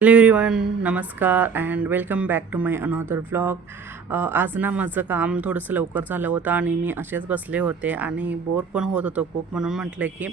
Hello everyone, नमस्कार and welcome back to my another vlog. आज ना माझं काम थोडंसं लवकर झालं होतं आणि मी असेच बसले होते आणि बोर पण होत होतो खूप. म्हणून म्हटलं की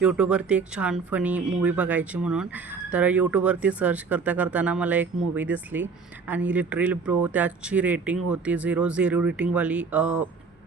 यूट्यूबवरती एक छान फनी मूवी बघायची म्हणून. तर यूट्यूबवरती सर्च करताना मला एक मूवी दिसली आणि लिटरली ब्रो त्याची रेटिंग होती 0 रेटिंगवाली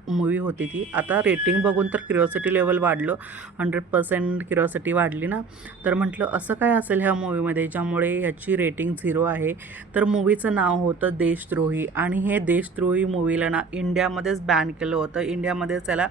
मूवी होती ती. आता रेटिंग बघून तर क्युरिओसिटी लेवल वाढलं, 100% क्युरिओसिटी वाढली ना. तर म्हटलं असं काय असेल ह्या मूवीमध्ये ज्यामुळे ह्याची रेटिंग 0 आहे. तर मूवीचं नाव होतं देशद्रोही आणि हे देशद्रोही मूवीला ना इंडियामध्येच बॅन केलं होतं. इंडियामध्येच त्याला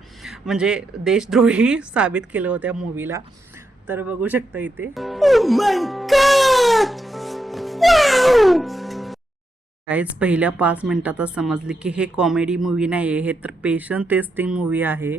म्हणजे देशद्रोही साबित केलं होतं त्या मूवीला. तर बघू शकता इथे. Oh my God! Wow! काहीच पहिल्या 5 मिनिटातच समजले की हे कॉमेडी मूवी नाही आहे, हे तर पेशंट टेस्टिंग मूवी आहे.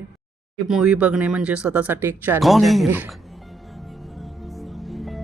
ही मूवी बघणे म्हणजे स्वतःसाठी एक चॅलेंज आहे.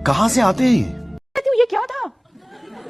कहाँ से आते हैं ये क्या था?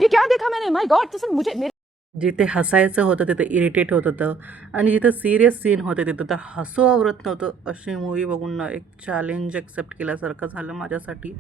ये क्या देखा मैंने? माय गॉड, तो मुझे मेरे जिथे हसायचं होतं तिथे इरिटेट होत होतं आणि जिथे सिरियस सीन होते तिथं तर हसू आवरत नव्हतं. अशी मूवी बघून ना एक चॅलेंज एक्सेप्ट केल्यासारखं झालं माझ्यासाठी.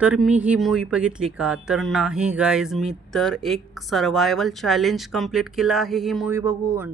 तर मी ही मूवी बघितली का? तर नाही गाईज, मी तर एक सर्वायवल चॅलेंज कंप्लीट केलं आहे ही मूवी बघून.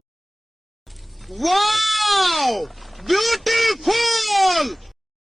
Wow beautiful.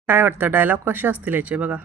काय वाटतं डायलॉग कसे असतील याचे बघा.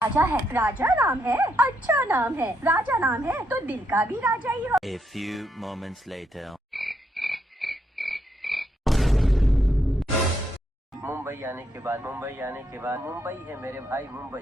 राजा है, राजा नाम है, अच्छा नाम है, राजा नाम है तो दिल का भी राजा ही हो. A few moments later. Mumbai आने के बाद मुंबई है मेरे भाई, मुंबई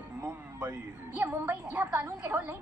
ये मुंबई है, यहाँ कानून के ढोल नहीं.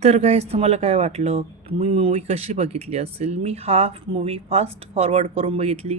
तर गाईज तुम्हाला काय वाटलं, मी मूवी कशी बघितली असेल? मी हाफ मूवी फास्ट फॉरवर्ड करून बघितली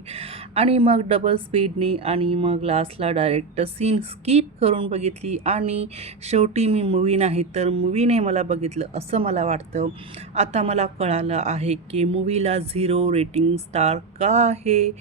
आणि मग डबल स्पीडनी आणि मग लास्टला डायरेक्ट सीन स्किप करून बघितली आणि शेवटी मी मूवी नाही तर मूवीने मला बघितलं असं मला वाटतं. आता मला कळालं आहे की मूवीला 0 रेटिंग स्टार का आहे.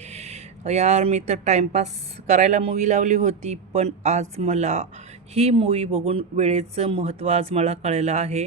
यार मी तर टाईमपास करायला मूवी लावली होती, पण आज मला ही मूवी बघून वेळेचं महत्त्व आज मला कळलं आहे.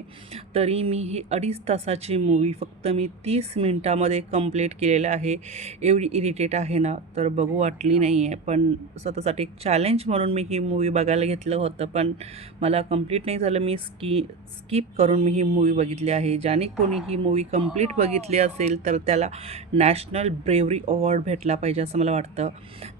तरी मी ही 2.5 तासाची मूवी फक्त मी 30 मिनटामध्ये कंप्लीट केलेलं आहे. एवढी इरिटेट आहे ना तर बघू वाटली नाही आहे. पण स्वतःसाठी एक चॅलेंज म्हणून मी ही मूवी बघायला घेतलं होतं, पण मला कंप्लीट नाही झालं. मी स्किप करून मी ही मूवी बघितली आहे. ज्याने कोणी ही मूवी कंप्लीट बघितली असेल तर त्याला नॅशनल ब्रेव्हरी अवॉर्ड भेटला पाहिजे असं मला वाटतं.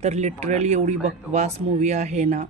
तर लिटरली एवढी बकवास मूवी आहे ना.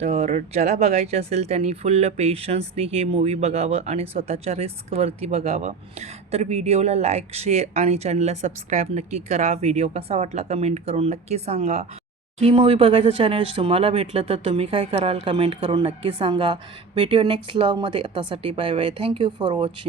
तर ज्याला बघायची असेल त्यांनी फुल पेशन्सनी ही मूवी बघावं आणि स्वतःच्या रिस्कवरती बघावं. तर व्हिडिओला लाईक, शेअर आणि चॅनलला सबस्क्राईब नक्की करा. व्हिडिओ कसा वाटला कमेंट करून नक्की सांगा. ही मूवी बघायचं चॅनल तुम्हाला भेटलं तर तुम्ही काय कराल कमेंट करून नक्की सांगा. भेटूया नेक्स्ट व्लॉगमध्ये. आतासाठी bye bye. Thank you for watching.